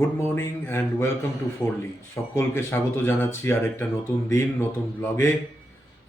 Good morning and welcome to ফোরলি। সকলকে স্বাগত জানাচ্ছি আরেকটা নতুন দিন নতুন ব্লগে।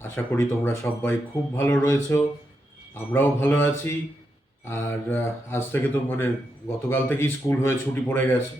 আশা করি তোমরা সবাই খুব ভালো রয়েছো, আমরাও ভালো আছি। আর আজ থেকে তো গতকাল থেকেই স্কুল হয়ে ছুটি পড়ে গেছে,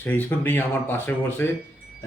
সেই জন্যই আমার পাশে বসে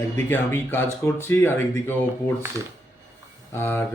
একদিকে আমি কাজ করছি আর একদিকে ও পড়ছে। আর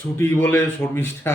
ছুটি বলে শর্মিষ্ঠা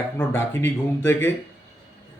এখনো ডাকিনি ঘুম থেকে,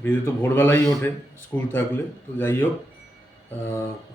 বিদে তো ভোরবেলাই ওঠে স্কুল থাকলে। তো যাই হোক,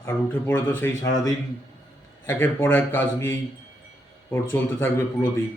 আর উঠে পড়ে তো সেই সারাদিন একের পর এক কাজ নিয়েই ওর চলতে থাকবে পুরো দিন।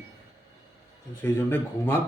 সেই জন্যে ঘুমাক,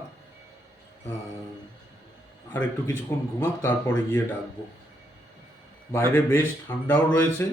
আর একটু কিছুক্ষণ ঘুমাক, তারপরে গিয়ে ডাকবো। বাইরে বেশ ঠান্ডাও রয়েছে,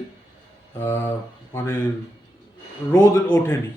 মানে রোদ ওঠেনি,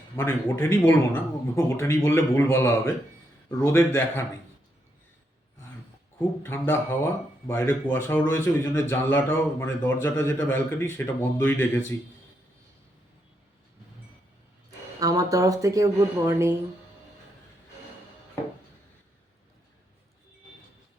ওঠেনি বলবো না, ওঠেনি বললে ভুল বলা হবে, রোদের দেখা নেই। আর খুব ঠান্ডা হাওয়া, বাইরে কুয়াশাও রয়েছে, ওই জন্য জানলাটাও দরজাটা যেটা ব্যালকনি সেটা বন্ধই রেখেছি। আমার তরফ থেকেও গুড মর্নিং।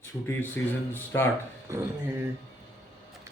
ছুটির সিজন স্টার্ট।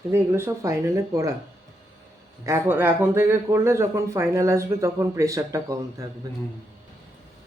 কিন্তু এগুলো সব ফাইনালে পড়া, এখন এখন থেকে করলে যখন ফাইনাল আসবে তখন প্রেশারটা কম থাকবে।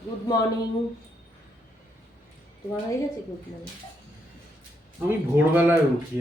Good morning. তোমার হয়ে গেছে গুড মর্নিং? আমি ভোরবেলায় উঠি।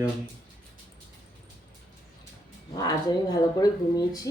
আজ আমি ভালো করে ঘুমিয়েছি।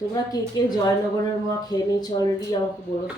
তোমরা কে কে জয়নগরের মা খেয়ে নিয়েছো অলরেডি আমাকে বলো।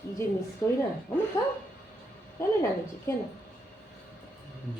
কি যে মিস করি না আমি, খাও কেন জানিছি কেন।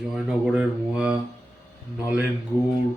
জয়নগরের মোয়া, নলেন গুড়,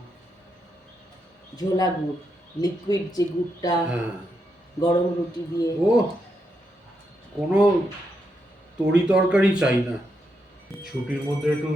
ঝোলা গুড়, লিকুইড যে গুড়টা, গরম রুটি দিয়ে। ও কোনো তরি তরকারি চাই না। ছুটির মধ্যে একটু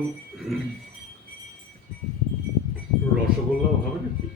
রসগোল্লাও হবে নাকি?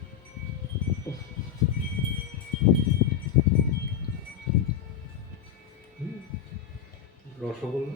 রসগোল্লা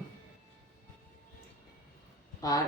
আর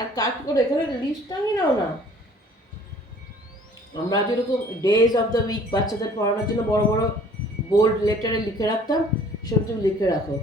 আর কাজ করে এখানে লিস্টটা নিয়ে নাও না। আমরা যেরকম ডেজ অফ দ্য উইক বাচ্চাদের পড়ানোর জন্য বড় বড় বোল্ড লেটারে লিখে রাখতাম, সেরকম তুমি লিখে রাখো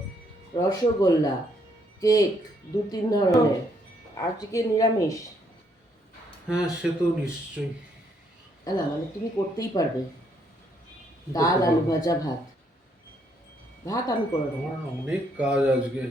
রসগোল্লা, কেক 2-3 ধরনের, আজকে নিরামিষ। হ্যাঁ, সে তো নিশ্চয়ই। না তুমি করতেই পারবে। ডাল আলু ভাজা ভাত, ভাত আমি করে দেবো। আমার অনেক কাজ আজকে।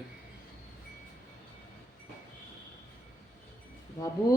বাবু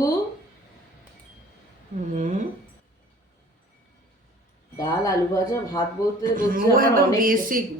ডাল আলু ভাজা ভাত বলতে বলছে আমার অনেক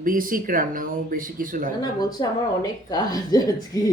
বেসিক রান্না, ও বেশি কিছু লাগে না, বলছে আমার অনেক কাজ আজকে।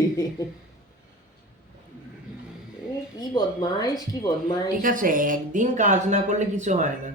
কি বদমাইশ কি বদমাইশ। ঠিক আছে, একদিন কাজ না করলে কিছু হয় না।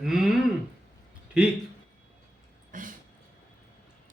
ঠিক।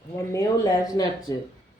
আমার মেয়েও ল্যাজ নাড়ছে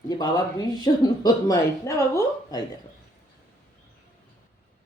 যে বাবা ভীষণ বদমাইশ না বাবু। তাই দেখো,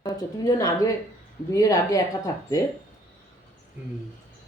আচ্ছা তুমি যখন আগে বিয়ের আগে একা থাকতে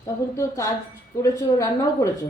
তখন তো কাজ করেছো, রান্নাও করেছো।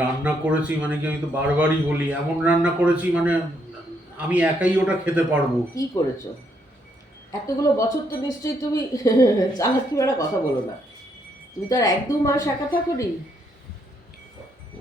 রান্না করেছি কি, আমি তো বারবারই বলি, এমন রান্না করেছি আমি একাই ওটা খেতে পারবো। কি করেছো এতগুলো বছর? তো নিশ্চয়ই তুমি চালাকি বেড়া কথা বলো না। তুমি তো আর 1-2 মাস একা থাকোনি।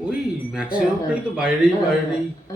ওই ম্যাক্সিমামটাই তো বাইরেই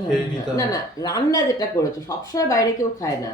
খেয়ে নিতাম। না রান্না যেটা করেছো, সবসময় বাইরে কেউ খায় না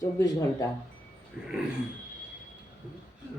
24 ঘন্টা।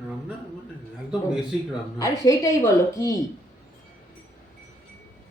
রান্না একদম বেসিক রান্না। আরে সেইটাই বলো কি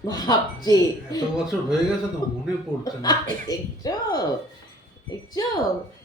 ভাবছে। এত বছর হয়ে গেছে তো মনে পড়ছে না। দেখছো দেখছো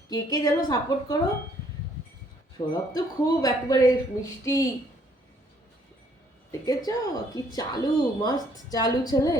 কে কে যেন সাপোর্ট করো। সৌরভ তো খুব একেবারে মিষ্টি, দেখেছো কি চালু, মস্ত চালু ছেলে।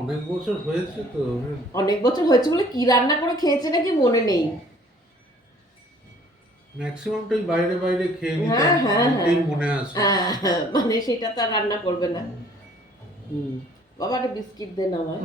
অনেক বছর হয়েছে তো। অনেক বছর হয়েছে বলে কি রান্না করে খেয়েছে নাকি মনে নেই। ম্যাক্সিমামটাই বাইরে বাইরে খেয়ে নিতাম, এটাই মনে আছে। সেটা তো আর রান্না করবে না। বাবা একটা বিস্কিট দেন আমায়।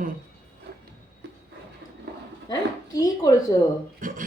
হ্যাঁ কি করেছো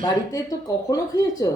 বাড়িতে? তো কখনো খেয়েছো?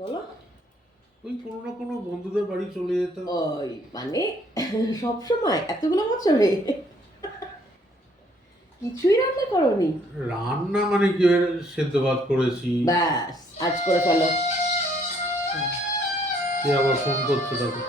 বলো। ওই কোনো না কোনো বন্ধুদের বাড়ি চলে যেতাম। ওই সব সময় এতগুলো বছরে? কিছুই রান্না করোনি? রান্না মানে কি, ওই সেদ্ধ ভাত করেছি। ব্যাস, আজ করে ফেলো। কে আবার ফোন করছে তাকে?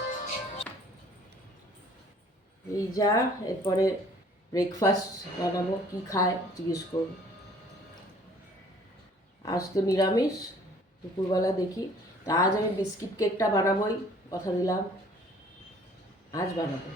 এই যা, এরপরে ব্রেকফাস্ট বানাবো, কি খায় জিজ্ঞেস করবো। আজ তো নিরামিষ, দুপুরবেলা দেখি। তা আজ আমি বিস্কিট কেকটা বানাবোই, কথা দিলাম আজ বানাবো।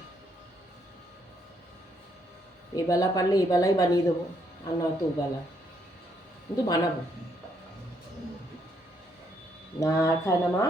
এবেলা পারলে এবেলাই বানিয়ে দেবো, আর নয়তো ওবেলা, কিন্তু বানাবো। না আর খায় না মা,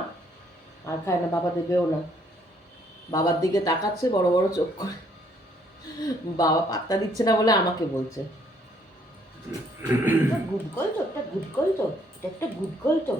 আর খায় না, বাবা দেবেও না। বাবার দিকে তাকাচ্ছে বড় বড় চোখ করে, বাবা পাত্তা দিচ্ছে না বলে আমাকে বলছে, গুড গার্ল তো, একটা গুড গার্ল তো, এটা একটা গুড গার্ল তো।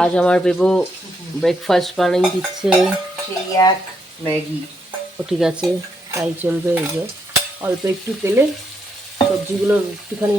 আজ আমার বেবু ব্রেকফাস্ট বানিয়ে দিচ্ছে। সেই এক ম্যাগি। ও ঠিক আছে, তাই চলবে। এই যে অল্প একটু তেলে সবজিগুলো একটুখানি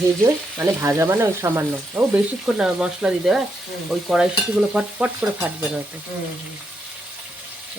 ভেজে, মানে ভাজা মানে ওই সামান্য, ও বেশিক্ষণ না মশলা দিতে হয়, ওই কড়াইশুটিগুলো ফটফট করে ফাটবে না তো।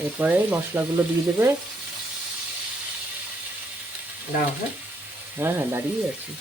এরপরে মশলাগুলো দিয়ে দেবে। দাও, হ্যাঁ হ্যাঁ হ্যাঁ, দাঁড়িয়ে আছি।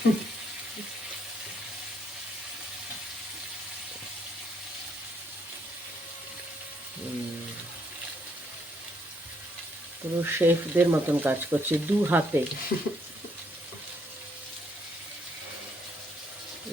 পুরো শেফদের মতন কাজ করছে, দু হাতে।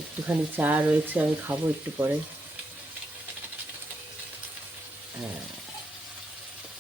একটুখানি চা রয়েছে, আমি খাবো একটু পরে।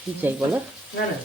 কি চাই বলো? না না,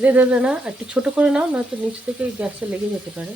দে দে দে, না একটু ছোট করে নাও, নয়তো নিচ থেকে গ্যাসে লেগে যেতে পারে।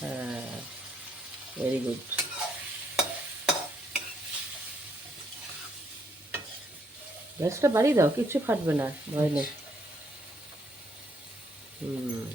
হ্যাঁ, ভেরি গুড। গ্যাসটা বাড়িয়ে দাও, কিচ্ছু ফাটবে না, ভয় নেই। হুম,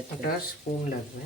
একটা স্পুন লাগবে।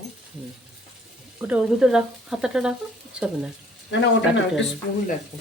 ওটা ওর ভিতরে রাখো, খাতাটা রাখো, ইচ্ছা হবে না। না না, ওটা না, একটা স্পুন লাগবে।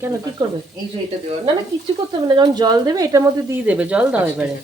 কেন, কি করবে? এই যে এটা দেওয়া। না না, কিচ্ছু করতে হবে না, যখন জল দেবে এটার মধ্যে দিয়ে দেবে, জল দাও এবারে।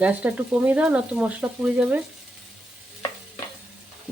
গ্যাসটা একটু কমিয়ে দাও, নয়তো মশলা পুড়ে যাবে।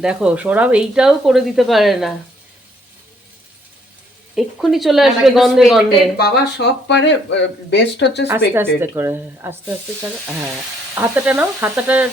দেখো সৌরভ এইটাও করে দিতে পারে না, এক্ষুনি চলে আসবে গন্ধে গন্ধে। বাবা সব পারে, বেস্ট হচ্ছে আস্তে স্পেক্টেড। আস্তে করে, আস্তে আস্তে করে। হ্যাঁ, হাতাটা নাও, হাতাটার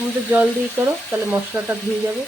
মধ্যে জল দিয়ে করো, তাহলে মশলাটা ধুয়ে যাবে।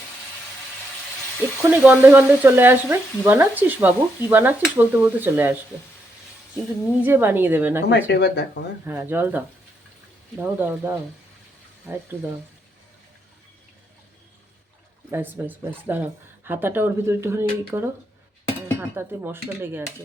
এক্ষুনি গন্ধে গন্ধে চলে আসবে। কি বানাচ্ছিস বাবু, কি বানাচ্ছিস বলতে বলতে চলে আসবে, কিন্তু নিজে বানিয়ে দেবে না আমার কিছু। এটা এবার দেখো। হ্যাঁ হ্যাঁ, জল দাও, দাও দাও দাও, আর একটু দাও। ব্যাস ব্যাস ব্যাস, দাঁড়াও, হাতাটা ওর ভিতরে একটুখানি ই করো, হাতাতে মশলা লেগে আছে।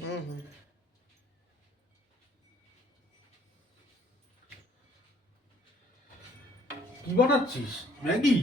কি বানাচ্ছিস, ম্যাগি?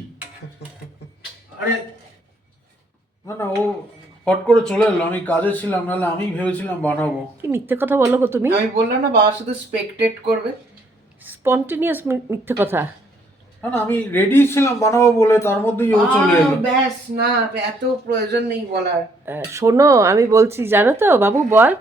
আরে না না, ও হট করে চলে এলো, আমি কাজে ছিলাম, নাহলে আমি ভেবেছিলাম বানাবো। কি মিথ্যে কথা বলো গো তুমি, আমি বললাম না বাবা শুধু স্পেক্টেট করবে। স্পন্টেনিয়াস মিথ্যে কথা। না না, আমি রেডি ছিলাম বানাবো বলে, তার মধ্যেই ও চলে এলো। ব্যাস, না এত প্রয়োজন নেই বলার। শোনো, আমি বলছি জানো তো বাবু, বল,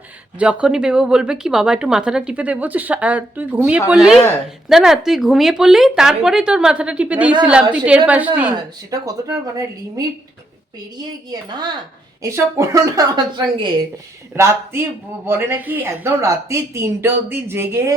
যখনই বেবু বলবে কি বাবা একটু মাথাটা টিপে দে, বলছে তুই ঘুমিয়ে পড়লি, না না তুই ঘুমিয়ে পড়লি, তারপরে তোর মাথাটা টিপে দিয়েছিলাম, তুই টের পাসনি। সেটা কতটা মানে লিমিট পেরিয়ে গিয়ে না, এসব করো না আমার সঙ্গে। রাত্রি বলে নাকি একদম রাত্রি 3টে অবধি জেগে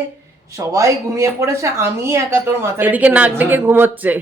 সবাই ঘুমিয়ে পড়েছে, আমি একা তোর মাথা এদিকে নাক ডেকে ঘুমোচ্ছে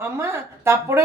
আম্মা। তারপরে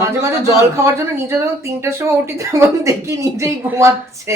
মাঝে মাঝে জল খাওয়ার জন্য নিজে যখন 3টের সময় উঠি তখন দেখি নিজেই ঘুমাচ্ছে।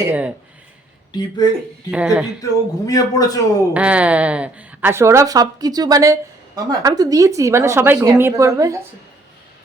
টিপে টিপতে টিপতে ও ঘুমিয়ে পড়েছে। হ্যাঁ, আর সৌরভ সবকিছু মানে আম্মা আমি তো দিয়েছি, মানে সবাই ঘুমিয়ে পড়বে।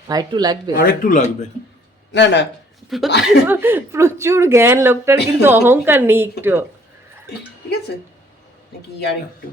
আর একটু লাগবে, আর একটু লাগবে। না না, প্রচুর জ্ঞান লোকটার, কিন্তু অহংকার নেই একটু। ঠিক আছে নাকি আর একটু?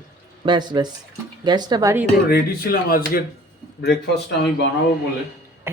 ব্যাস ব্যাস, গ্যাসটা বাড়িয়ে দে। রেডি ছিলাম আজকে ব্রেকফাস্টটা আমি বানাবো বলে।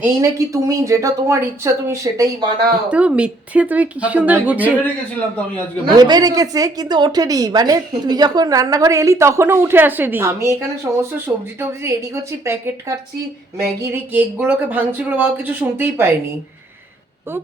এই নাকি তুমি যেটা তোমার ইচ্ছা তুমি সেটাই বানাও। তো মিথ্যে, তুমি কি সুন্দর গুছিয়ে ভেবে রেখেছিলাম তো আমি আজকে ভেবে রেখেছে, কিন্তু ওঠেনি, মানে তুই যখন রান্নাঘরে এলি তখনও উঠে আসেনি। আমি এখানে সমস্ত সবজি টবজি রেডি করছি, প্যাকেট কাটছি, ম্যাগির এই কেক গুলোকে ভাঙছি, গুলো বাবা কিছু শুনতেই পাইনি।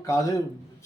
কাজে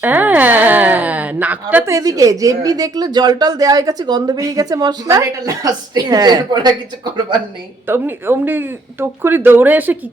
হ্যাঁ, নাকটা তো আরো কিছু, এদিকে, যেমনি হ্যাঁ। দেখলো জল টল দেওয়া হয়ে গেছে, গন্ধ বেরিয়ে গেছে মশলা, মানে এটা লাস্ট হ্যাঁ। এরপর আর কিছু করবার নেই। অমনি অমনি টক্ষুরি দৌড়ে এসে কি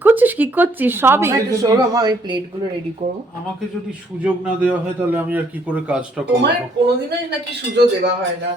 করছিস সবই। আমার একটু সরো, আমার ওই প্লেট গুলো রেডি করো। আমাকে যদি সুযোগ না দেওয়া হয় তাহলে আমি আর কি করে কাজটা করব? তোমার কোনোদিনই নাকি সুযোগ দেওয়া হয় না,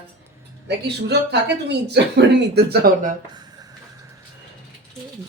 নাকি সুযোগ থাকে তুমি ইচ্ছা করে নিতে চাও না।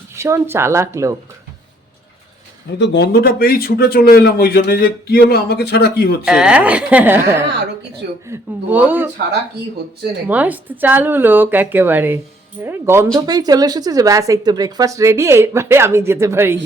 ভীষণ চালাক লোক। আমি তো গন্ধটা পেয়েই ছুটে চলে এলাম, ওই জন্য যে কি হলো, আমাকে ছাড়া কি হচ্ছে? হ্যাঁ, আরো কিছু বউ তোমাকে ছাড়া কি হচ্ছে নাকি? মস্ত চালু লোক একেবারে। গন্ধ পেয়ে চলে এসেছে যে ব্যাস এই তো ব্রেকফাস্ট রেডি, এবারে আমি যেতে পারি।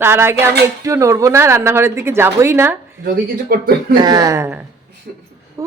তার আগে আমি একটু নড়বো না, রান্নাঘরের দিকে যাবোই না। যদি কিছু করতে হ্যাঁ,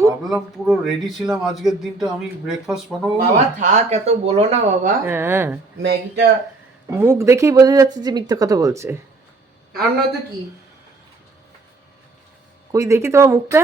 ভাবলাম পুরো রেডি ছিলাম, আজকের দিনটা আমি ব্রেকফাস্ট বানাবো। বাবা থাক, এত বলো না বাবা। হ্যাঁ, ম্যাগিটা মুখ দেখেই বোঝা যাচ্ছে যে মিথ্যে কথা বলছে। আর নয়তো কি? কই দেখি তোমার মুখটা,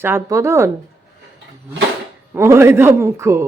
চাঁদ বদন, ময়দা মুখো,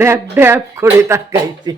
ড্যাব ড্যাব করে তাকাইছে।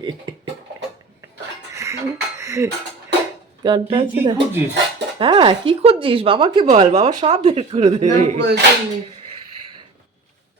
গানটা আছে কি না? খুঁজছিস? হ্যাঁ, কি খুঁজছিস? বাবাকে বল, বাবা সব বের করে না, দেবে। প্রয়োজন নেই।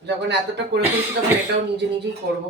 যখন এতটা করে ফেলছি তখন এটাও নিজে নিজেই করবো।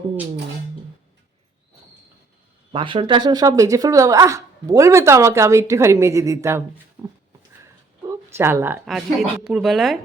বাসন টাসন সব মেজে ফেলবো, বলবে তো আমাকে, আমি একটুখানি মেজে দিতাম। খুব চালাক। আজকে দুপুরবেলায়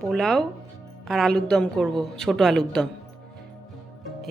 পোলাও আর আলুর দম করব, ছোট আলুর দম।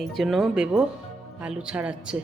এই জন্য বেবো আলু ছাড়াচ্ছে,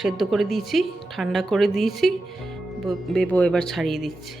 সেদ্ধ করে দিয়েছি, ঠান্ডা করে দিয়েছি, বেবো এবার ছাড়িয়ে দিচ্ছে।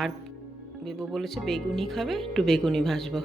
আর বেবো বলেছে বেগুনি খাবে, একটু বেগুনি ভাজবো।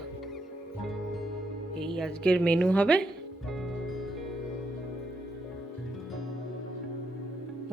এই আজকের মেনু হবে।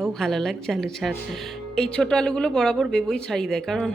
ও ভালো লাগছে আলু ছাড়াতে। এই ছোট আলুগুলো বরাবর বেবই ছাড়িয়ে দেয়, কারণ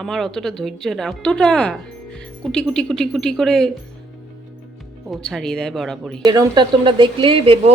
আমার অতটা ধৈর্য না, অতটা কুটি কুটি কুটি কুটি করে ও ছাড়িয়ে দেয় বরাবরই। এরমটা তোমরা দেখলে বেবো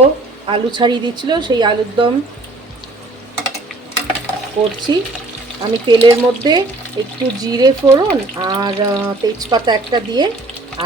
আলু ছাড়িয়ে দিচ্ছিল, সেই আলুর দম করছি। আমি তেলের মধ্যে একটু জিরে ফোড়ন আর তেজপাতা একটা দিয়ে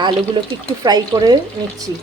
আলুগুলোকে একটু ফ্রাই করে নিচ্ছি।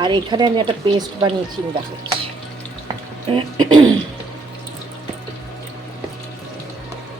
আর এখানে আমি একটা পেস্ট বানিয়েছি, আমি দেখাচ্ছি।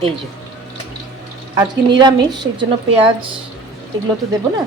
এই যে আজকে নিরামিষ, সেই জন্য পেঁয়াজ এগুলো তো দেবো না।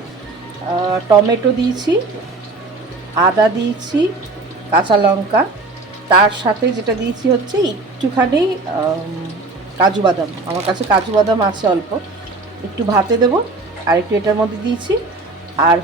টমেটো দিয়েছি, আদা দিয়েছি, কাঁচা লঙ্কা, তার সাথে যেটা দিয়েছি হচ্ছে একটুখানি কাজু বাদাম। আমার কাছে কাজু বাদাম আছে অল্প, একটু ভাতে দেবো। আর একটু এটার মধ্যে দিয়েছি, আর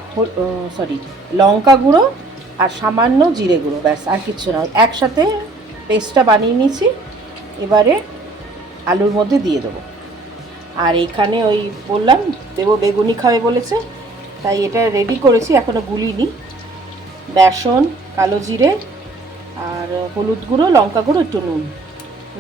লঙ্কা গুঁড়ো আর সামান্য জিরে গুঁড়ো, ব্যাস আর কিচ্ছু না। একসাথে পেস্টটা বানিয়ে নিয়েছি, এবারে আলুর মধ্যে দিয়ে দেবো। আর এখানে ওই বললাম দেবো বেগুনি খাবে বলেছে, তাই এটা রেডি করেছি, এখনও গুলিনি। বেসন, কালো জিরে আর হলুদ গুঁড়ো, লঙ্কা গুঁড়ো, একটু নুন,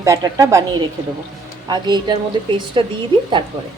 ব্যাটারটা বানিয়ে রেখে দেবো। আগে এইটার মধ্যে পেস্টটা দিয়ে দিই, তারপরে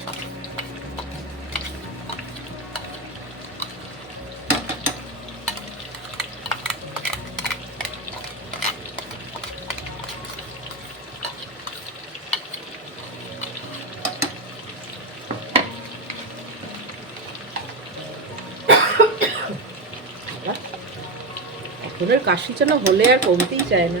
এখনের কাশি যেন হলে আর কমতেই চায় না।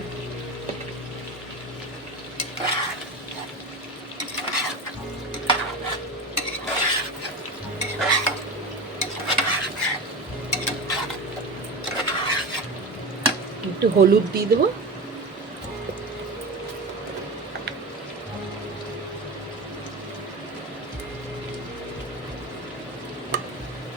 একটু হলুদ দিয়ে দেবো,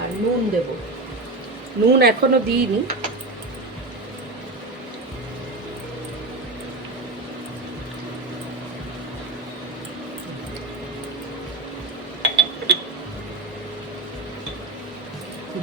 আর নুন দেব। নুন এখনো দিইনি।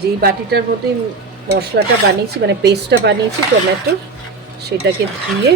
যেই বাটিটার মধ্যে মশলাটা বানিয়েছি, মানে পেস্টটা বানিয়েছি টমেটোর, সেটাকে ধুয়ে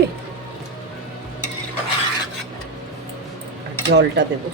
জলটা দেব।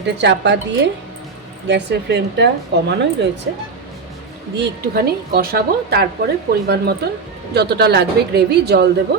এটা চাপা দিয়ে গ্যাসের ফ্লেমটা কমানোই রয়েছে, দিয়ে একটুখানি কষাবো, তারপরে পরিমাণ মতন যতটা লাগবে গ্রেভি জল দেব।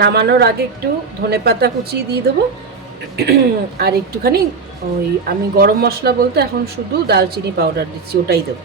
নামানোর আগে একটু ধনেপাতা কুচিয়ে দিয়ে দেবো, আর একটুখানি ওই আমি গরম মশলা বলতে এখন শুধু দালচিনি পাউডার দিচ্ছি, ওটাই দেবো।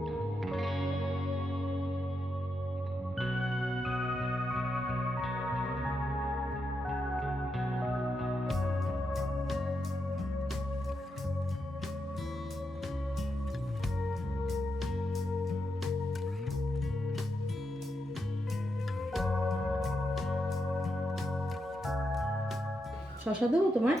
শসা দেবো তোমায়?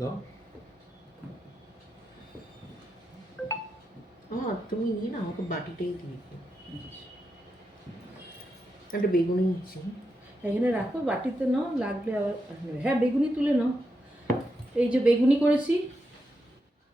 দাও। তুমি নিয়ে না, আমাকে বাটিটাই দিয়ে দিও। একটা বেগুনি নিচ্ছি। এখানে রাখো, বাটিতে নাও, লাগলে আবার নেবে। হ্যাঁ, বেগুনি তুলে নাও। এই যে বেগুনি করেছি,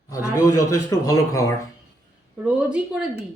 আজকেও যথেষ্ট ভালো খাবার। রোজই করে দিই।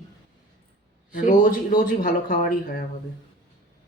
রোজই ভালো খাবারই হয় আমাদের।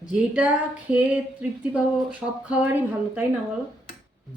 যেটা খেয়ে তৃপ্তি পাবো, সব খাবারই ভালো, তাই না বলো?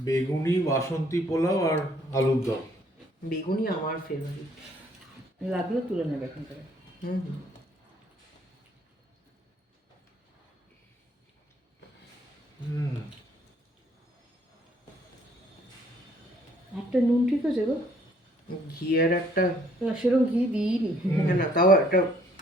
বেগুনি, বাসন্তী পোলাও আর আলুর দম। বেগুনি আমার ফেভারিট। লাগলে তুলে নেবে এখন থেকে। হুম। একটা নুন ঠিক আছে গো? ঘিয়ের একটা সেরকম ঘি দিইনি। না, তাও একটা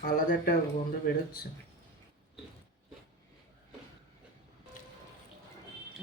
আলাদা একটা গন্ধ বেরোচ্ছে।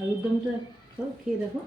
আলুর দমটা খাও, খেয়ে দেখো।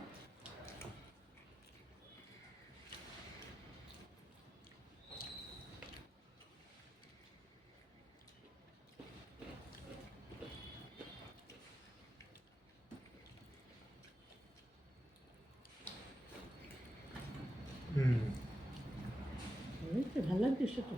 ভালো লাগছে সেটা।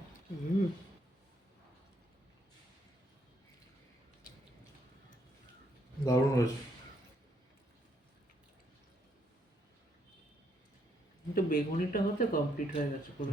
দারুণ হয়েছে। কিন্তু বেগুনিটা হতে কমপ্লিট হয়ে গেছে পুরো।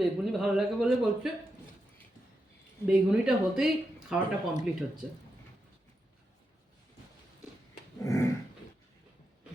বেগুনি ভালো লাগে বলে বলছে, বেগুনিটা হতেই খাওয়াটা কমপ্লিট হচ্ছে।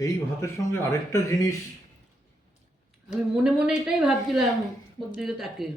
এই ভাতের সঙ্গে আরেকটা জিনিস আমি মনে মনে এটাই ভাবছিলাম ওর দিকে তাকে।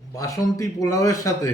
বাসন্তী পোলাওয়ের সাথে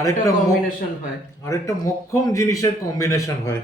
আরেকটা কম্বিনেশন হয়, আরেকটা মোক্ষম জিনিসের কম্বিনেশন হয়,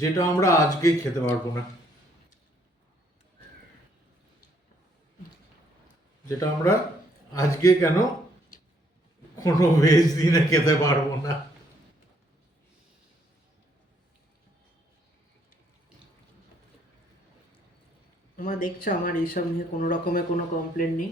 যেটা আমরা আজকে খেতে পারবো না, যেটা আমরা আজকে কেন কোনো ভেজ দিনে খেতে পারবো না। তোমার দেখছো আমার এইসব নিয়ে কোনো রকমের কোনো কমপ্লেন নেই।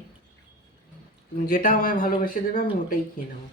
তুমি যেটা আমায় ভালোবেসে দেবে আমি ওটাই খেয়ে নেবো।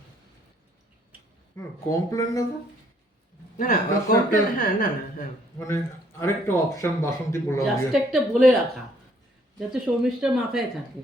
কমপ্লেন না তো, না না কমপ্লেন, হ্যাঁ না না হ্যাঁ, মানে আরেকটা অপশন বাসন্তী পোলাও জাস্ট দিয়ে। একটা বলে রাখা, যাতে শর্মিষ্ঠা মাথায় থাকে।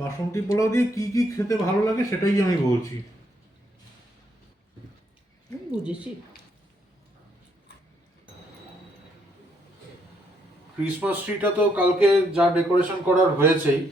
বাসন্তী পোলাও দিয়ে কি কি খেতে ভালো লাগে সেটাই আমি বলছি। বুঝেছি। ক্রিসমাস ট্রিটা তো কালকে যা ডেকোরেশন করার হয়েছেই,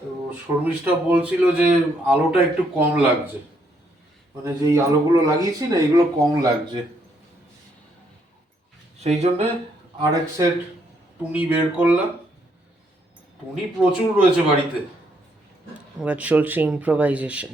তো শর্মিষ্ঠা বলছিল যে আলোটা একটু কম লাগছে, মানে যেই আলোগুলো লাগিয়েছি না এগুলো কম লাগছে, সেই জন্যে আরেক সেট টুনি বের করলাম। টুনি প্রচুর রয়েছে বাড়িতে। এবার চলছে ইম্প্রোভাইজেশন।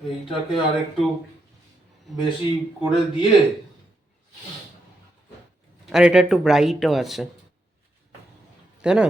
এইটাকে আর একটু বেশি করে দিয়ে, আর এটা একটু ব্রাইটও আছে, তাই না?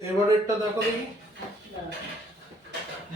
এবারেরটা দেখো দেখি।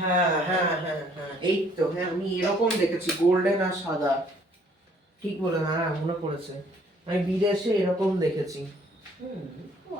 হ্যাঁ হ্যাঁ হ্যাঁ হ্যাঁ, এই তো, হ্যাঁ আমি এরকম দেখেছি, গোল্ডেন আর সাদা। ঠিক বলে, হ্যাঁ মনে পড়েছে, আমি বিদেশে এরকম দেখেছি।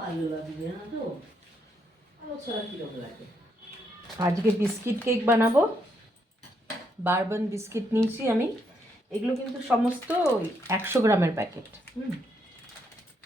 আলু লাগবে না তো, আলু ছাড়া কিরকম লাগে? আজকে বিস্কিট কেক বানাবো। বারবন বিস্কিট নিয়েছি আমি। এগুলো কিন্তু সমস্ত 100 গ্রামের প্যাকেট।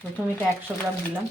প্রথমে এটা 100 গ্রাম দিলাম।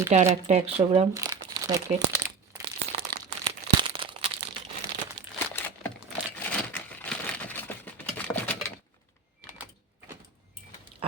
এটা আর একটা 100 গ্রাম প্যাকেট।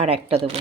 আর একটা দেবো।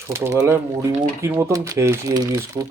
ছোটবেলায় মুড়ি মুড়কির মতন খেয়েছি এই বিস্কুট।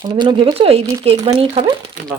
কোনোদিনও ভেবেছো এই দিয়ে কেক বানিয়ে খাবে? না।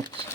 আচ্ছা,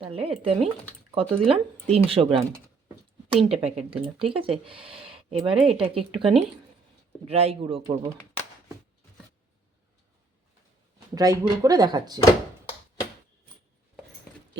তাহলে এতে আমি কত দিলাম? 300 গ্রাম, 3টে প্যাকেট দিলাম। ঠিক আছে, এবারে এটাকে একটুখানি ড্রাই গুঁড়ো করব। ড্রাই গুঁড়ো করে দেখাচ্ছি।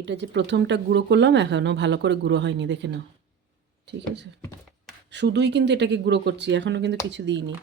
এটা যে প্রথমটা গুঁড়ো করলাম, এখনও ভালো করে গুঁড়ো হয়নি, দেখে নাও। ঠিক আছে, শুধুই কিন্তু এটাকে গুঁড়ো করছি, এখনও কিন্তু কিছু দিইনি।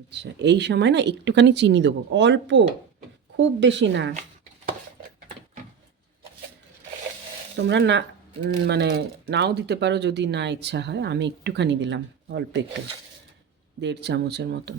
আচ্ছা, এই সময় না একটুখানি চিনি দেবো, অল্প, খুব বেশি না। তোমরা না মানে নাও দিতে পারো যদি না ইচ্ছা হয়। আমি একটুখানি দিলাম, অল্প একটু, 1.5 চামচের মতন।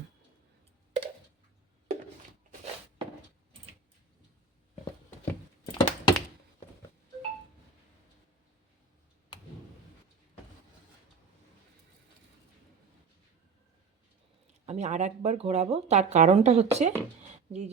আমি আর একবার ঘোরাবো, তার কারণটা হচ্ছে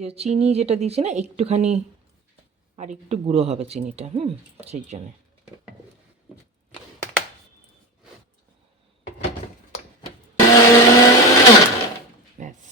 যে চিনি যেটা দিয়েছি না, একটুখানি আর একটু গুঁড়ো হবে চিনিটা, সেই জন্য। ব্যাস,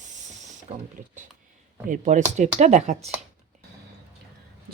কমপ্লিট। এরপরের স্টেপটা দেখাচ্ছি।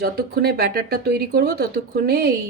যতক্ষণে ব্যাটারটা তৈরি করব ততক্ষণে এই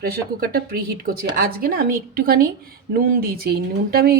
প্রেশার কুকারটা প্রিহিট করছি। আজকে না আমি একটুখানি নুন দিয়েছি। এই নুনটা আমি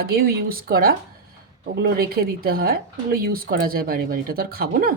আগেও ইউজ করা, ওগুলো রেখে দিতে হয়, ওগুলো ইউজ করা যায় বারে বারে, এটা তো আর খাবো না।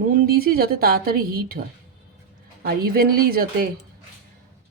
নুন দিয়েছি যাতে তাড়াতাড়ি হিট হয় আর ইভেনলি যাতে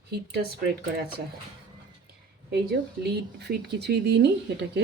হিটটা স্প্রেড করে। আচ্ছা, এই যে লিড ফিট কিছুই দিইনি, এটাকে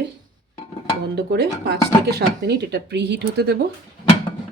বন্ধ করে 5 থেকে 7 মিনিট এটা প্রিহিট হতে দেবো।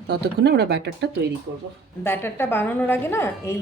ততক্ষণে আমরা ব্যাটারটা তৈরি করব। ব্যাটারটা বানানোর আগে না এই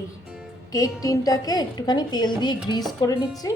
কেক টিনটাকে একটুখানি তেল দিয়ে গ্রিস করে নিচ্ছি,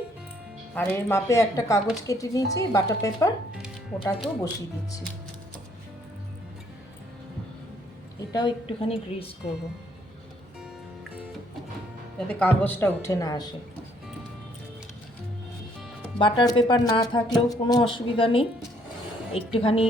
আর এর মাপে একটা কাগজ কেটে নিয়েছি, বাটার পেপার, ওটাকেও বসিয়ে দিচ্ছি। এটাও একটুখানি গ্রিস করব যাতে কাগজটা উঠে না আসে। বাটার পেপার না থাকলেও কোনো অসুবিধা নেই, একটুখানি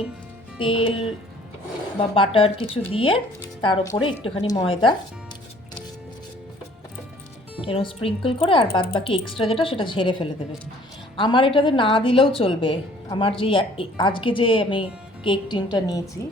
তেল বা বাটার কিছু দিয়ে তার উপরে একটুখানি ময়দা এরকম স্প্রিঙ্কল করে, আর বাদ বাকি এক্সট্রা যেটা সেটা ঝেড়ে ফেলে দেবে। আমার এটাতে না দিলেও চলবে। আমার যে আজকে যে আমি কেক টিনটা নিয়েছি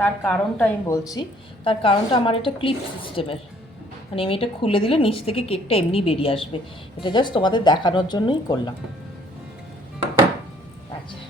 তার কারণটা আমি বলছি। তার কারণটা আমার এটা ক্লিপ সিস্টেমের, মানে আমি এটা খুলে দিলে নিচ থেকে কেকটা এমনি বেরিয়ে আসবে। এটা জাস্ট তোমাদের দেখানোর জন্যই করলাম। আচ্ছা,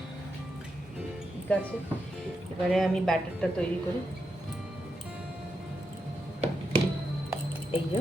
ঠিক আছে, এবারে আমি ব্যাটারটা তৈরি করি। এই যে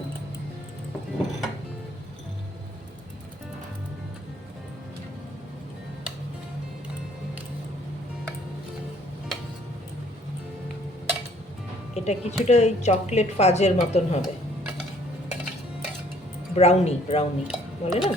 এটা কিছুটা ওই চকলেট ফাজের মতন হবে, ব্রাউনি ব্রাউনি বলে না।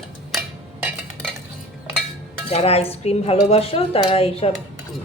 যারা আইসক্রিম ভালোবাসো তারা এইসব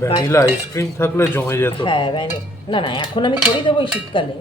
ভ্যানিলা আইসক্রিম থাকলে জমে যেত। হ্যাঁ না না, এখন আমি থরি দেবো এই শীতকালে,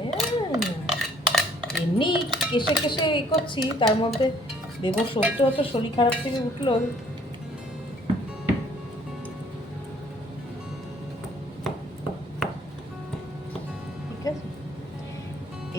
এমনি কেসে কেসে এই করছি, তার মধ্যে দেবো। সত্যি হচ্ছে শরীর খারাপ থেকে উঠলো। ঠিক আছে,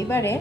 এবারে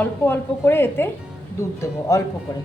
অল্প অল্প করে এতে দুধ দেবো, অল্প করে।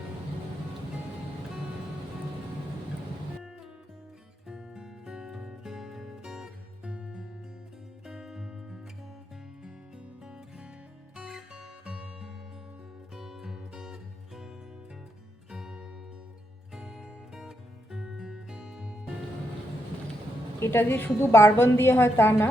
এটা যে শুধু বারবন দিয়ে হয় তা না,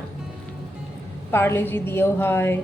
পার্লেজি দিয়েও হয়।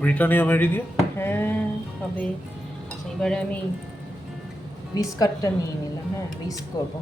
ব্রিটানিয়া মেরি দিয়ে? হ্যাঁ হবে। এবারে আমি হুইস্কারটা নিয়ে নিলাম। হ্যাঁ, হুইস্ক করবো।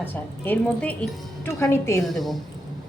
আচ্ছা, এর মধ্যে একটুখানি তেল দেবো।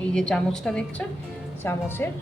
এই যে চামচটা দেখছো, চামচের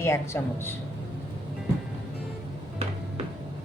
এই 1 চামচ,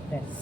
ব্যাস।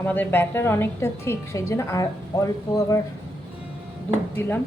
আমাদের ব্যাটার অনেকটা ঠিক, সেই জন্য আর অল্প আবার দুধ দিলাম।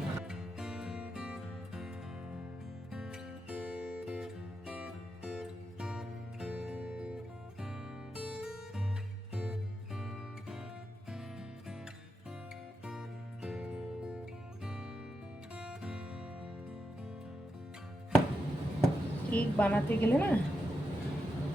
কেক বানাতে গেলে না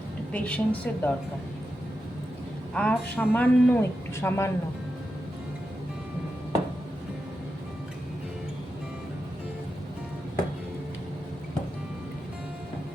একটু পেশেন্সের দরকার, আর সামান্য একটু সামান্য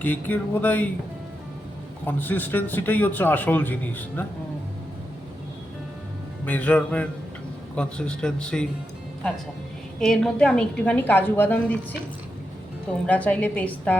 কেকের বোধহয় কনসিস্টেন্সিটাই হচ্ছে আসল জিনিস না, মেজারমেন্ট, কনসিস্টেন্সি। আচ্ছা, এর মধ্যে আমি একটুখানি কাজু বাদাম দিচ্ছি। তোমরা চাইলে পেস্তা,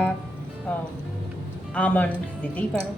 আমন্ড দিতেই পারো,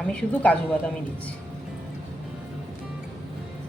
আমি শুধু কাজু বাদামই দিচ্ছি।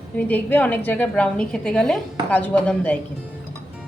তুমি দেখবে অনেক জায়গায় ব্রাউনি খেতে গেলে কাজু বাদাম দেয়, কিন্তু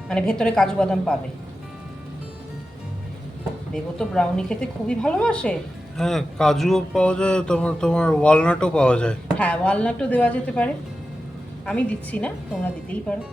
মানে ভেতরে কাজু বাদাম পাবে। দেবো তো ব্রাউনি খেতে খুবই ভালোবাসে। হ্যাঁ, কাজুও পাওয়া যায়, তোমার ওয়ালনাটও পাওয়া যায়। হ্যাঁ, ওয়ালনাটও দেওয়া যেতে পারে, আমি দিচ্ছি না, তোমরা দিতেই পারো।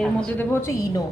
এর মধ্যে দেবো হচ্ছে ইনো।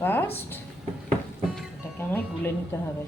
ফার্স্ট এটাকে আমায় গুলে নিতে হবে,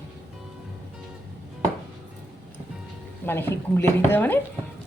মানে গুলে নিতে মানে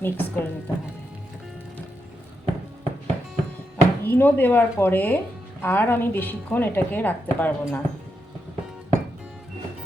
মিক্স করে নিতে হবে। ইনো দেওয়ার পরে আর আমি বেশিক্ষণ এটাকে রাখতে পারবো না,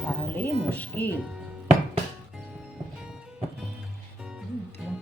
তাহলেই মুশকিল।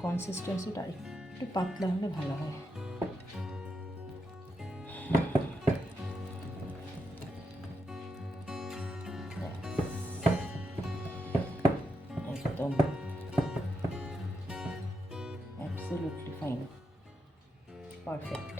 কনসিস্টেন্সিটা একটু পাতলা হলে ভালো হয়। একদম অ্যাবসলিউটলি ফাইন, পারফেক্ট।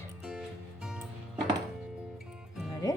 এবারে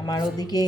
আমার ওদিকে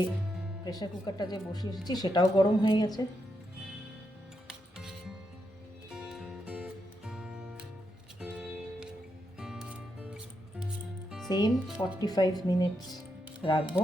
প্রেসার কুকারটা যে বসিয়ে এসেছি সেটাও গরম হয়ে গেছে। সেম 45 মিনিটস রাখবো।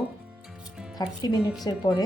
30 মিনিটসের পরে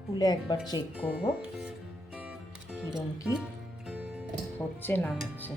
খুলে একবার চেক করব কিরম কি হচ্ছে না হচ্ছে।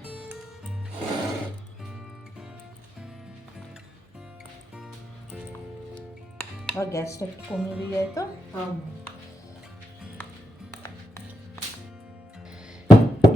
আর গ্যাসটা একটু কমিয়ে দিয়ে যায় তো।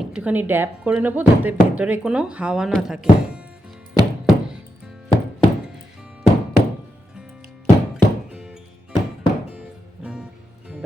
একটুখানি ড্যাপ করে নেবো যাতে ভেতরে কোনো হাওয়া না থাকে।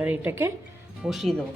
এবার এটাকে বসিয়ে দেবো।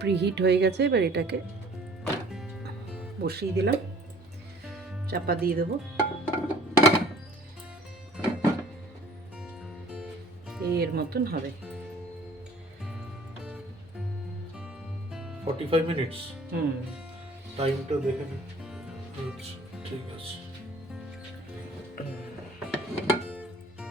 প্রিহিট হয়ে গেছে, এবার এটাকে বসিয়ে দিলাম, চাপা দিয়ে দেবো। এর মতন হবে। 45 মিনিটস হুম, টাইমটা দেখে নি। আচ্ছা, ঠিক আছে।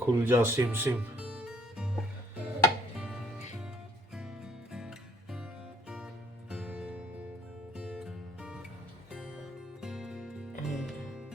খুল যা সিম সিম।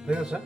ঠিক আছে।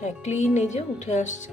হ্যাঁ ক্লিন, এই যে উঠে আসছে,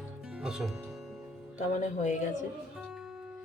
আচ্ছা, তার মানে হয়ে গেছে।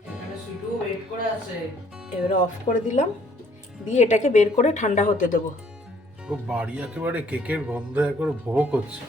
এখানে শুধু ওয়েট করে আছে। এবারে অফ করে দিলাম, দিয়ে এটাকে বের করে ঠান্ডা হতে দেবো। ও বাড়ি একেবারে কেকের গন্ধ একবারে ভোগ হচ্ছে।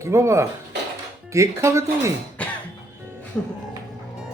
কি বাবা, কেক খাবে তুমি?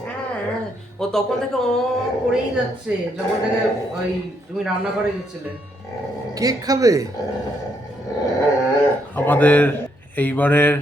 হ্যাঁ, ও তখন থেকে ও করেই যাচ্ছে, যখন থেকে ওই তুমি রান্না করে গেছিলে। কেক খাবে? আমাদের এইবারের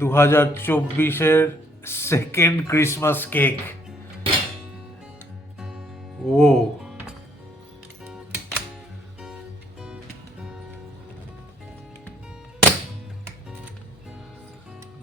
2024-এর সেকেন্ড ক্রিসমাস কেক। ও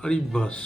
আরে বাস,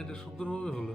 এটা সুন্দরভাবে হলো।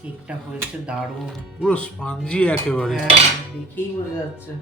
কেকটা হয়েছে দারুণ, পুরো স্পঞ্জি একেবারে। হ্যাঁ দেখেই বোঝা যাচ্ছে।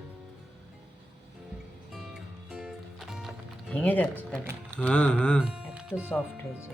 ভেঙে যাচ্ছে তাকে, হ্যাঁ হ্যাঁ, এত সফট হয়েছে।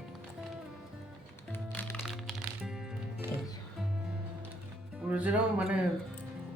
এই যে, পুরো যেরকম মানে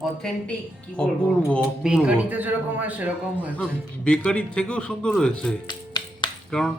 অথেন্টিক, কি অপূর্ব, বলবো, অপূর্ব। বেকারিতে যেরকম হয় সেরকম হয়েছে। বেকারির থেকেও সুন্দর হয়েছে, কারণ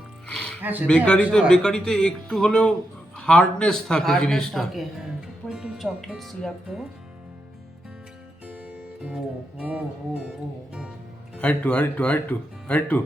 হ্যাঁ, সেটা বেকারিতে 100 বেকারিতে একটু হলেও হার্ডনেস থাকে hardness জিনিসটা। থাকে, হ্যাঁ। উপরে একটু চকলেট সিরাপ দেবো। ও ও ও ও ও। আরেকটু আরেকটু আরেকটু আরেকটু।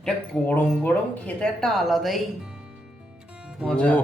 এটা গরম গরম খেতে একটা আলাদাই মজা। ও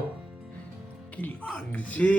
কি লাগছে!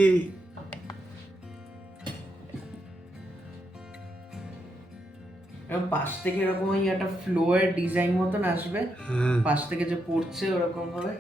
এবং পাশ থেকে এরকম ওই একটা ফ্লোয়ের ডিজাইন মতন আসবে, হ্যাঁ, পাশ থেকে যে পড়ছে ওরকম ভাবে।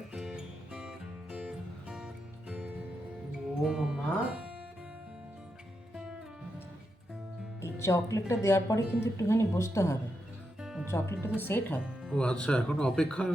ও মামা, এই চকলেটটা দেওয়ার পরে কিন্তু একটুখানি বসতে হবে, চকলেটটা তো সেট হবে। ও আচ্ছা, এখন অপেক্ষা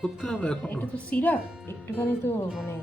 করতে হবে এখনো। এটা তো সিরাপ, একটুখানি তো মানে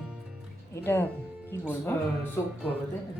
এটা কি বলবো, সোপ করবে তাই না?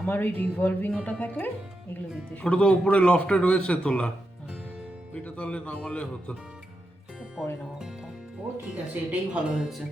আমার ওই রিভলভিং ওটা থাকলে এগুলো দিতে ওটা তো উপরে লফটে রয়েছে তোলা, ওইটা তাহলে নামালে হতো। পরে নেওয়া কথা। ও ঠিক আছে, এটাই ভালো হয়েছে।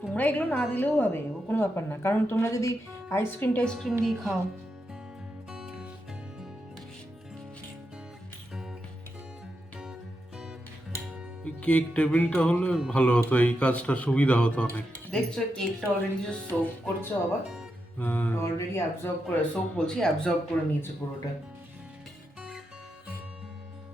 তোমরা এগুলো না দিলেও হবে, ও কোনো ব্যাপার না, কারণ তোমরা যদি আইসক্রিম টাইসক্রিম দিয়ে খাও। কেক টেবিলটা হলে ভালো হতো, এই কাজটা সুবিধা হতো অনেক। দেখছো কেকটা অলরেডি যে সোপ করছে বাবা, হ্যাঁ, অলরেডি অ্যাবজর্ব করে, সোপ বলছি অ্যাবজর্ব করে নিয়েছে পুরোটা।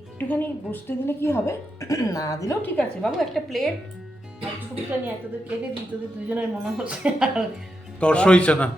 একটুখানি বসতে দিলে কি হবে, না দিলেও ঠিক আছে বাবু, একটা প্লেট আর ছুটিখানি এতদের কেটে দিই, তোদের দুজনের মনে হচ্ছে আর তর্স হইছে না।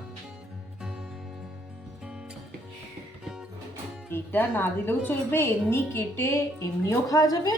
এটা না দিলেও চলবে, এমনি কেটে এমনিও খাওয়া যাবে।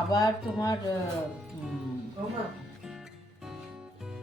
আবার তোমার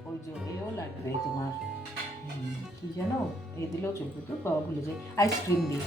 ওই যে এও লাগবে তোমার, কি জানো, এ দিলেও চলবে, তো ভুলে যাই, আইসক্রিম দিয়ে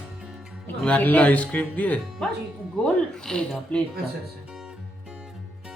ভ্যানিলা আইসক্রিম দিয়ে। বাস গোল এই দাও প্লেটটা। আচ্ছা আচ্ছা,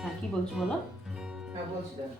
হ্যাঁ কি বলছো বলো, হ্যাঁ বলছি দাদা।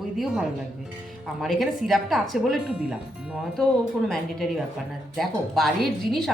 ওই দিয়েও ভালো লাগবে। আমার এখানে সিরাপটা আছে বলে একটু দিলাম, নয়তো কোনো ম্যান্ডেটারি ব্যাপার না। দেখো বাড়ির জিনিস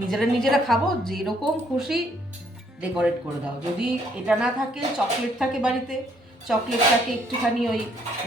নিজেরা নিজেরা খাবো, যেরকম খুশি ডেকোরেট করে দাও। যদি এটা না থাকে, চকলেট থাকে বাড়িতে, চকলেটটাকে একটুখানি ওই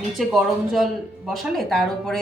নিচে গরম জল বসালে তার উপরে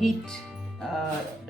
হিট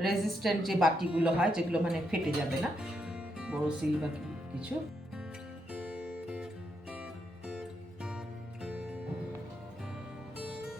রেজিস্ট্যান্ট যে বাটিগুলো হয়, যেগুলো মানে ফেটে যাবে না, বোরোসিল বা কিছু,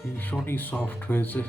ভীষণই সফট হয়েছে।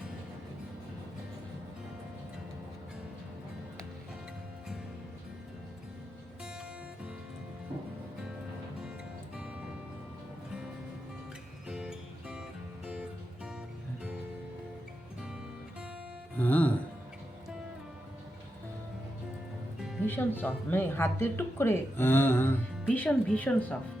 ভীষণ সফট, মানে হাত দিয়ে টুক করে হ্যাঁ ভীষণ ভীষণ সফট।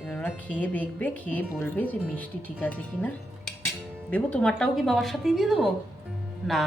এবার ওরা খেয়ে দেখবে, খেয়ে বলবে যে মিষ্টি ঠিক আছে কিনা। দেবো তোমারটাও কি বাবার সাথেই দিয়ে দেবো? না,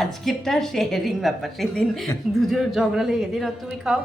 আজকেরটা শেয়ারিং ব্যাপার, সেদিন দুজন ঝগড়া লেগে এদিন আর তুমি খাও।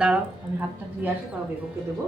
দাঁড়াও আমি হাতটা দিয়ে আসি, তাও বেবুকে দেবো।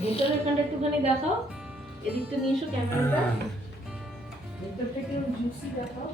ভেতরের এখানটা একটুখানি দেখাও, এদিকটা নিয়ে এসো ক্যামেরাটা, ভেতরটা একটু জুসি দেখাও।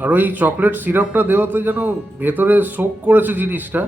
আর ওই চকলেট সিরাপটা দেওয়াতে যেন ভেতরে সোক করেছে জিনিসটা,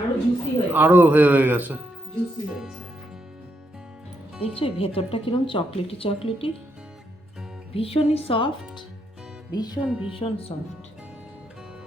আরো জুসি আরো হয়ে গেছে। জুসি হয়েছে। দেখছো ভেতরটা কিরকম চকলেটি চকলেটি, ভীষণই সফট, ভীষণ ভীষণ সফট।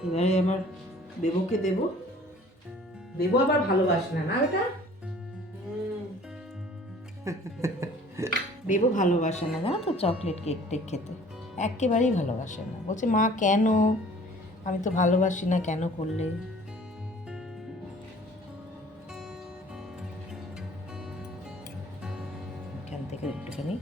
এবারে আমার বেবুকে দেবো। বেবু আবার ভালোবাসে না, না বেটা? বেবু ভালোবাসে না জানো তো চকলেট কেক টেক খেতে, একেবারেই ভালোবাসে না। বলছে মা কেন, আমি তো ভালোবাসি না, কেন করলে? এখান থেকে একটুখানি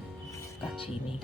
কাছিয়ে নিই,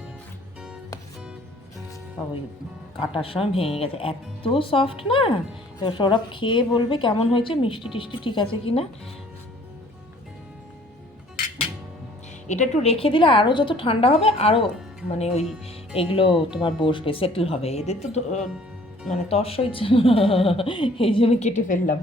ওই কাটার সময় ভেঙে গেছে, এত সফট না। এবার সৌরভ খেয়ে বলবে কেমন হয়েছে, মিষ্টি টিষ্টি ঠিক আছে কি না। এটা একটু রেখে দিলে আরও যত ঠান্ডা হবে আরও মানে ওই এগুলো তোমার বসবে, সেটেল হবে। এদের তো মানে তর্স হয়েছে, এই জন্য কেটে ফেললাম।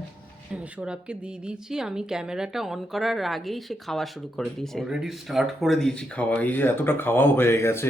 সৌরভকে দিয়ে দিয়েছি আমি, ক্যামেরাটা অন করার আগেই সে খাওয়া শুরু করে দিয়েছে। অলরেডি স্টার্ট করে দিয়েছি খাওয়া, এই যে এতটা খাওয়াও হয়ে গেছে।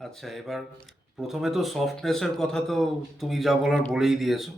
আচ্ছা, এবার প্রথমে তো সফটনেসের কথা তো তুমি যা বলার বলেই দিয়েছো,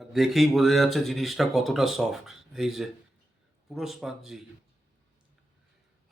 আর দেখেই বোঝা যাচ্ছে জিনিসটা কতটা সফট। এই যে পুরো স্পঞ্জি।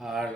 আর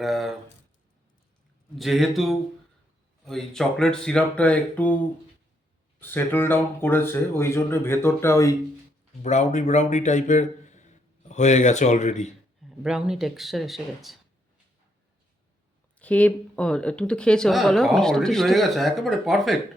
যেহেতু ওই চকলেট সিরাপটা একটু সেটেল ডাউন করেছে, ওই জন্য ভেতরটা ওই ব্রাউনি ব্রাউনি টাইপের হয়ে গেছে অলরেডি। ব্রাউনি টেক্সচার এসে গেছে। খেয়ে তুমি তো খেয়েছো, বলো মিষ্টি অলরেডি টিষ্টি? হয়ে গেছে, একেবারে পারফেক্ট।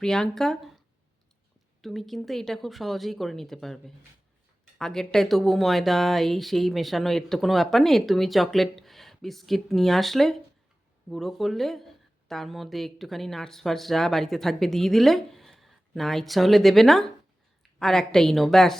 প্রিয়াঙ্কা, তুমি কিন্তু এটা খুব সহজেই করে নিতে পারবে। আগেরটায় তবু ময়দা এই সেই মেশানো, এর তো কোনো ব্যাপার নেই। তুমি চকলেট বিস্কিট নিয়ে আসলে, গুঁড়ো করলে, তার মধ্যে একটুখানি নাটস ফাটস যা বাড়িতে থাকবে দিয়ে দিলে, না ইচ্ছা হলে দেবে না, আর একটা ইনো, ব্যাস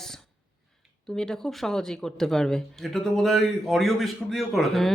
তুমি এটা খুব সহজেই করতে পারবে। এটা তো বোধহয় অরিও বিস্কুট দিয়েও করা যাবে।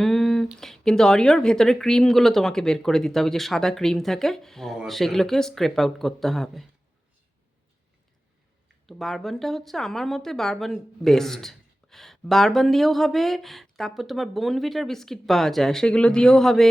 কিন্তু অরিওর ভেতরে ক্রিমগুলো তোমাকে বের করে দিতে হবে, যে সাদা ক্রিম থাকে ও, আচ্ছা। সেগুলোকে স্ক্রেপ আউট করতে হবে। তো বারবানটা হচ্ছে আমার মতে বারবান বেস্ট। বারবান দিয়েও হবে, তারপর তোমার বোনভিটার বিস্কিট পাওয়া যায়, সেগুলো দিয়েও হবে,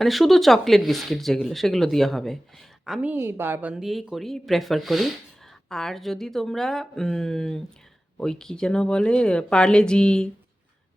মানে শুধু চকলেট বিস্কিট যেগুলো সেগুলো দিয়ে হবে। আমি বারবান দিয়েই করি, প্রেফার করি। আর যদি তোমরা ওই কী যেন বলে পার্লেজি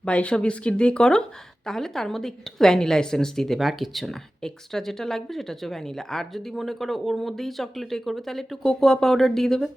বা এইসব বিস্কিট দিয়ে করো, তাহলে তার মধ্যে একটু ভ্যানিলা এসেন্স দিয়ে দেবে, আর কিচ্ছু না। এক্সট্রা যেটা লাগবে সেটা হচ্ছে ভ্যানিলা। আর যদি মনে করো ওর মধ্যেই চকলেট এ করবে, তাহলে একটু কোকোয়া পাউডার দিয়ে দেবে।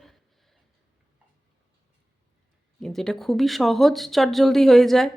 কিন্তু এটা খুবই সহজ, চটজলদি হয়ে যায়।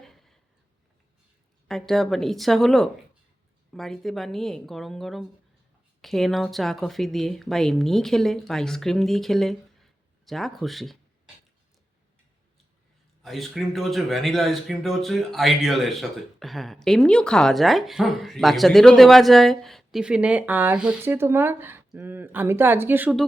একটা মানে ইচ্ছা হলো বাড়িতে বানিয়ে গরম গরম খেয়ে নাও, চা কফি দিয়ে, বা এমনিই খেলে, বা আইসক্রিম দিয়ে খেলে, যা খুশি। আইসক্রিমটা হচ্ছে ভ্যানিলা আইসক্রিমটা হচ্ছে আইডিয়াল এর সাথে। হ্যাঁ, এমনিও খাওয়া যায়, হ্যাঁ, বাচ্চাদেরও এমনি তো- দেওয়া যায় টিফিনে। আর হচ্ছে তোমার আমি তো আজকে শুধু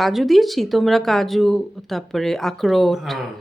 কাজু দিয়েছি, তোমরা কাজু, তারপরে আখরোট, হ্যাঁ,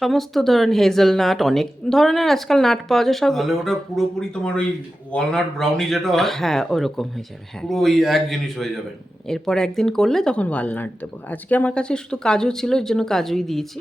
সমস্ত ধরনের হেজেলনাট, অনেক ধরনের আজকাল নাট পাওয়া যায় সব। তাহলে ওটা পুরোপুরি তোমার ওই ওয়ালনাট ব্রাউনি যেটা হয়, হ্যাঁ ওরকম হয়ে যাবে। হ্যাঁ, পুরো ওই এক জিনিস হয়ে যাবে। এরপর একদিন করলে তখন ওয়ালনাট দেবো। আজকে আমার কাছে শুধু কাজু ছিল, এর জন্য কাজুই দিয়েছি।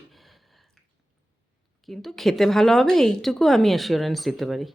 কিন্তু খেতে ভালো হবে এইটুকু আমি অ্যাসিওরেন্স দিতে পারি।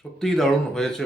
সত্যিই দারুণ হয়েছে।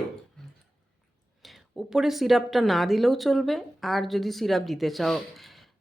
উপরে সিরাপটা না দিলেও চলবে, আর যদি সিরাপ দিতে চাও,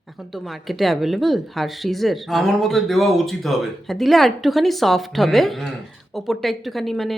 এখন তো মার্কেটে অ্যাভেলেবল হার্শিজের, আমার মতে দেওয়া উচিত হবে। হ্যাঁ দিলে আর একটুখানি সফট হবে, হুম। ওপরটা একটুখানি মানে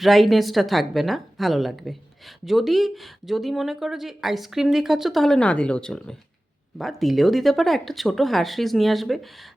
ড্রাইনেসটা থাকবে না, ভালো লাগবে। যদি যদি মনে করো যে আইসক্রিম দিয়ে খাচ্ছ, তাহলে না দিলেও চলবে, বা দিলেও দিতে পারো। একটা ছোট হার্শিজ নিয়ে আসবে,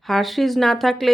হার্শিজ না থাকলে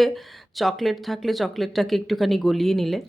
চকলেট থাকলে চকলেটটাকে একটুখানি গলিয়ে নিলে,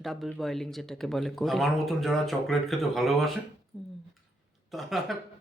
ডাবল বয়েলিং যেটাকে বলে করে। আমার মতন যারা চকলেট খেতে ভালোবাসে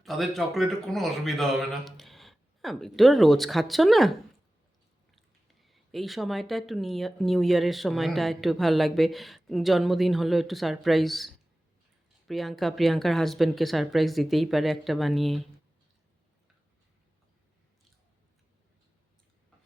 তাদের চকলেটে কোনো অসুবিধা হবে না। একটু রোজ খাচ্ছ না, এই সময়টা একটু নিউ ইয়ারের সময়টা একটু ভালো লাগবে। জন্মদিন হলো একটু সারপ্রাইজ, প্রিয়াঙ্কার হাজব্যান্ডকে সারপ্রাইজ দিতেই পারে একটা বানিয়ে।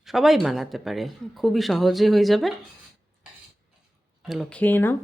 সবাই বানাতে পারে, খুবই সহজে হয়ে যাবে। চলো খেয়ে নাও।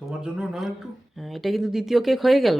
তোমার জন্য নাও একটু। হ্যাঁ, এটা কিন্তু দ্বিতীয় কেক হয়ে গেল।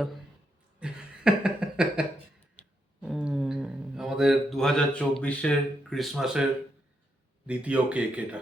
আমাদের 2024-এর ক্রিসমাসের দ্বিতীয় কেক এটা।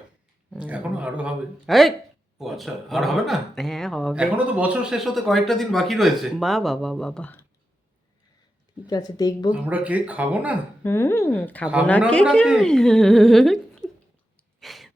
এখনো আরো হবে। এই, ও আচ্ছা, আর হবে না? হ্যাঁ হবে। এখনো তো বছর শেষ হতে কয়েকটা দিন বাকি রয়েছে। বাবা, ঠিক আছে দেখবো। আমরা কেক খাবো না? খাবো খাবো না না কেক? আমরা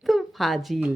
তো ফাজিল।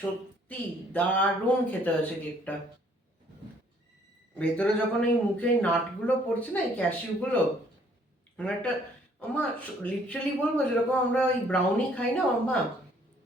সত্যি দারুণ খেতে হয়েছে কেকটা। ভেতরে যখন এই মুখে নাটগুলো পড়ছে না, এই ক্যাশিউগুলো, মানে একটা আমার লিটারালি বলবো যেরকম আমরা ওই ব্রাউনি খাই না মাম্মা,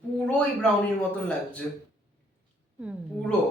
পুরো ওই ব্রাউনির মতন লাগছে পুরো।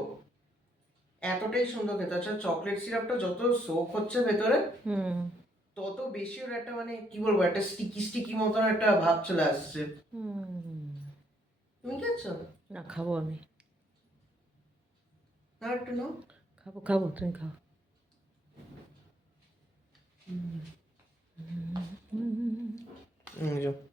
এতটাই সুন্দর খেতে। আচ্ছা, চকলেট সিরাপটা যত সোক হচ্ছে ভেতরে তত বেশি ওর একটা মানে কি বলবো, একটা স্টিকি মতন একটা ভাব চলে আসছে। তুমি খেয়েছো? না, খাবো আমি। না একটু নাও। খাবো, তুমি খাও।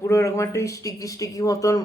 পুরো এরকম একটা স্টিকি মতন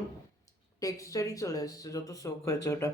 টেক্সচারই চলে এসছে যত সোক হয়েছে ওটা।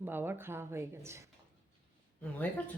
বাবার খাওয়া হয়ে গেছে। হয়ে গেছে।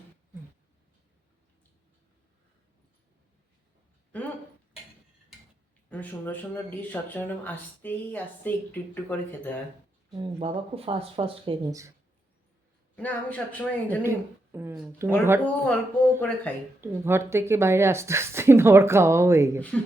সুন্দর সুন্দর ডিশ সবসময় আস্তেই আস্তে একটু একটু করে খেতে হয়। বাবা খুব ফাস্ট খেয়ে নিয়েছে। না, আমি সবসময় এই জন্যই তুমি অল্প অল্প করে খাই। তুমি ঘর থেকে বাইরে আস্তে আস্তে বাবার খাওয়া হয়ে গেছে।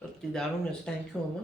সত্যি দারুণ হয়েছে, থ্যাংক ইউ মামা।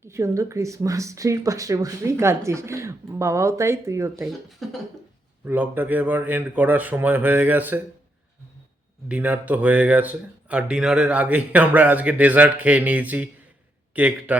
কি সুন্দর ক্রিসমাস ট্রির পাশে বসেই খাচ্ছিস। বাবাও তাই, তুইও তাই। ব্লগটাকে এবার এন্ড করার সময় হয়ে গেছে। ডিনার তো হয়ে গেছে, আর ডিনারের আগেই আমরা আজকে ডেজার্ট খেয়ে নিয়েছি, কেকটা।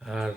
আর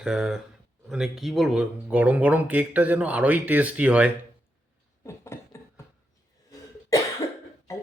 মানে কি বলবো, গরম গরম কেকটা যেন আরোই টেস্টি হয়।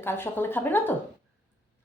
কাল সকালে খাবে না তো?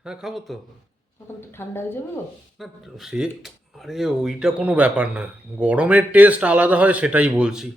হ্যাঁ, খাবো তো। তখন তো ঠান্ডা হয়ে যাবে গো। না, সে আরে ওইটা কোনো ব্যাপার না, গরমের টেস্ট আলাদা হয় সেটাই বলছি।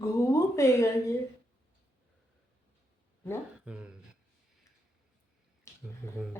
ঘুমও পেয়ে গেছে না?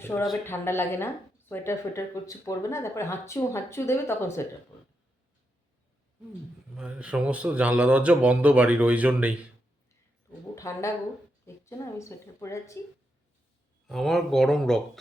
সৌরভের ঠান্ডা লাগে না, সোয়েটার করছে, পরবে না, তারপরে হাঁচু দেবে, তখন সোয়েটার পরবে। সমস্ত জানলা দরজা বন্ধ বাড়ির, ওই জন্যেই। তবু ঠান্ডা গো, দেখছো না আমি সোয়েটার পরে আছি। আমার গরম রক্ত।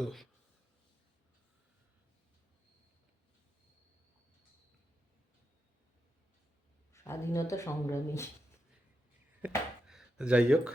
স্বাধীনতা সংগ্রামী। যাই হোক,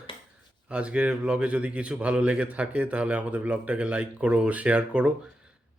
আজকের ব্লগে যদি কিছু ভালো লেগে থাকে তাহলে আমাদের ব্লগটাকে লাইক করো, শেয়ার করো,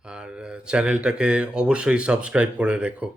আর চ্যানেলটাকে অবশ্যই সাবস্ক্রাইব করে রেখো।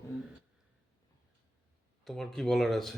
তোমার কি বলার আছে?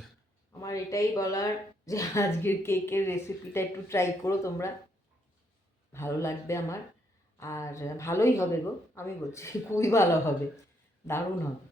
আমার এটাই বলার যে আজকের কেকের রেসিপিটা একটু ট্রাই করো তোমরা, ভালো লাগবে আমার। আর ভালোই হবে গো, আমি বলছি খুবই ভালো হবে, দারুণ হবে।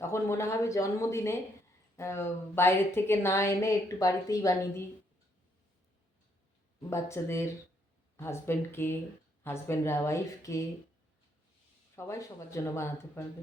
তখন মনে হবে জন্মদিনে বাইরের থেকে না এনে একটু বাড়িতেই বানিয়ে দিই বাচ্চাদের, হাজব্যান্ডরা ওয়াইফকে, সবাই সবার জন্য বানাতে পারবে।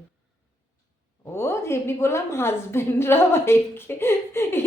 ও যেমনি বললাম হাজব্যান্ডরা ওয়াইফকে,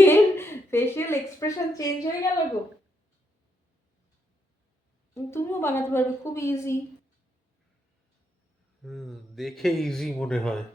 এর ফেশিয়াল এক্সপ্রেশন চেঞ্জ হয়ে গেল গো। তুমিও বানাতে পারবে, খুব ইজি। দেখে ইজি মনে হয়।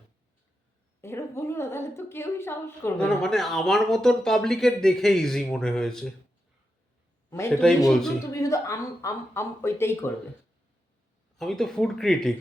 এরকম বলো না, তাহলে তো কেউই সাহস করবে না, না। মানে আমার মতন পাবলিকের দেখে ইজি মনে হয়েছে, মানে সেটাই তুমি বলছি। তুমি শুধু আম ওইটাই করবে। আমি তো ফুড ক্রিটিক,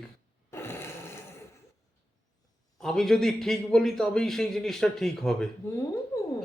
আমি যদি ঠিক বলি তবেই সেই জিনিসটা ঠিক হবে।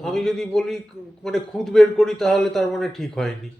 আমি যদি বলি মানে খুদ বের করি তাহলে তার মানে ঠিক হয়নি।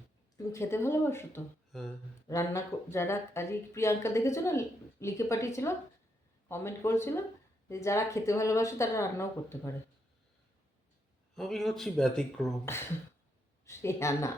তুমি খেতে ভালোবাসো তো? হ্যাঁ। রান্না যারা আজকে প্রিয়াঙ্কা দেখেছো না, লিখে পাঠিয়েছিল, কমেন্ট করেছিল যে যারা খেতে ভালোবাসে তারা রান্নাও করতে পারে। আমি হচ্ছি ব্যতিক্রম। শেয়ানা,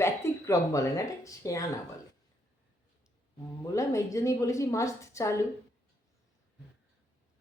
ব্যতিক্রম বলে না, এটা শেয়ানা বলে। বললাম এই জন্যই বলেছি মাস্ট চালু।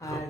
আর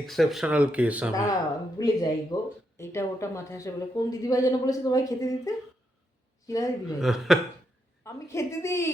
এক্সেপশনাল কেস আমি। দাঁড়া, ভুলে যাই গো, এইটা ওটা মাথায় আসে বলে। কোন দিদিভাই যেন বলেছে তোমায় খেতে দিতে? শিলা দিদিভাই। আমি খেতে দিই,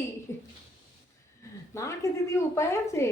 না খেতে দিয়ে উপায় আছে?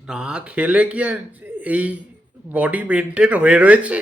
না খেলে কি আর এই বডি মেনটেন হয়ে রয়েছে?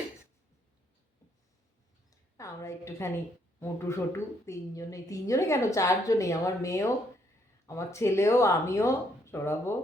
আমরা একটুখানি মোটু সোটু তিনজনে কেন, চারজনেই, আমার মেয়েও, আমার ছেলেও, আমিও, সরাবো,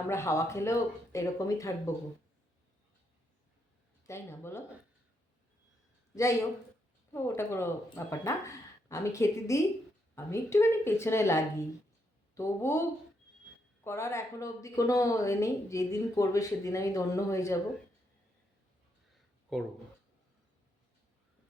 আমরা হাওয়া খেলেও এরকমই থাকবো গো, তাই না বলো? যাই হোক, তো ওটা কোনো ব্যাপার না। আমি খেতে দিই, আমি একটুখানি পেছনে লাগি, তবু করার এখনো অবধি কোনো এ নেই। যেদিন করবে সেদিন আমি ধন্য হয়ে যাব। করবো।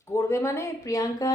করবে মানে প্রিয়াঙ্কা,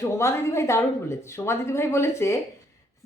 সোমা দিদিভাই দারুণ বলেছে। সোমা দিদিভাই বলেছে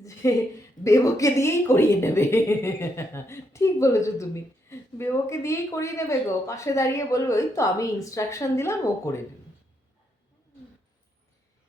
যে বেবকে দিয়েই করিয়ে নেবে। ঠিক বলেছো তুমি, বেবকে দিয়েই করিয়ে নেবে গো। পাশে দাঁড়িয়ে বলবে ওই তো আমি ইনস্ট্রাকশন দিলাম, ও করে দেবে।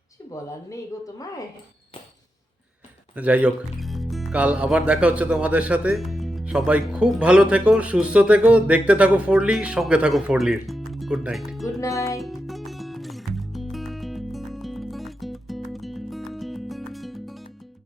কিছু বলার নেই গো তোমায়। যাই হোক, কাল আবার দেখা হচ্ছে তোমাদের সাথে। সবাই খুব ভালো থেকো, সুস্থ থেকো, দেখতে থাকো ফোরলি, সঙ্গে থাকো ফোরলির। Good night.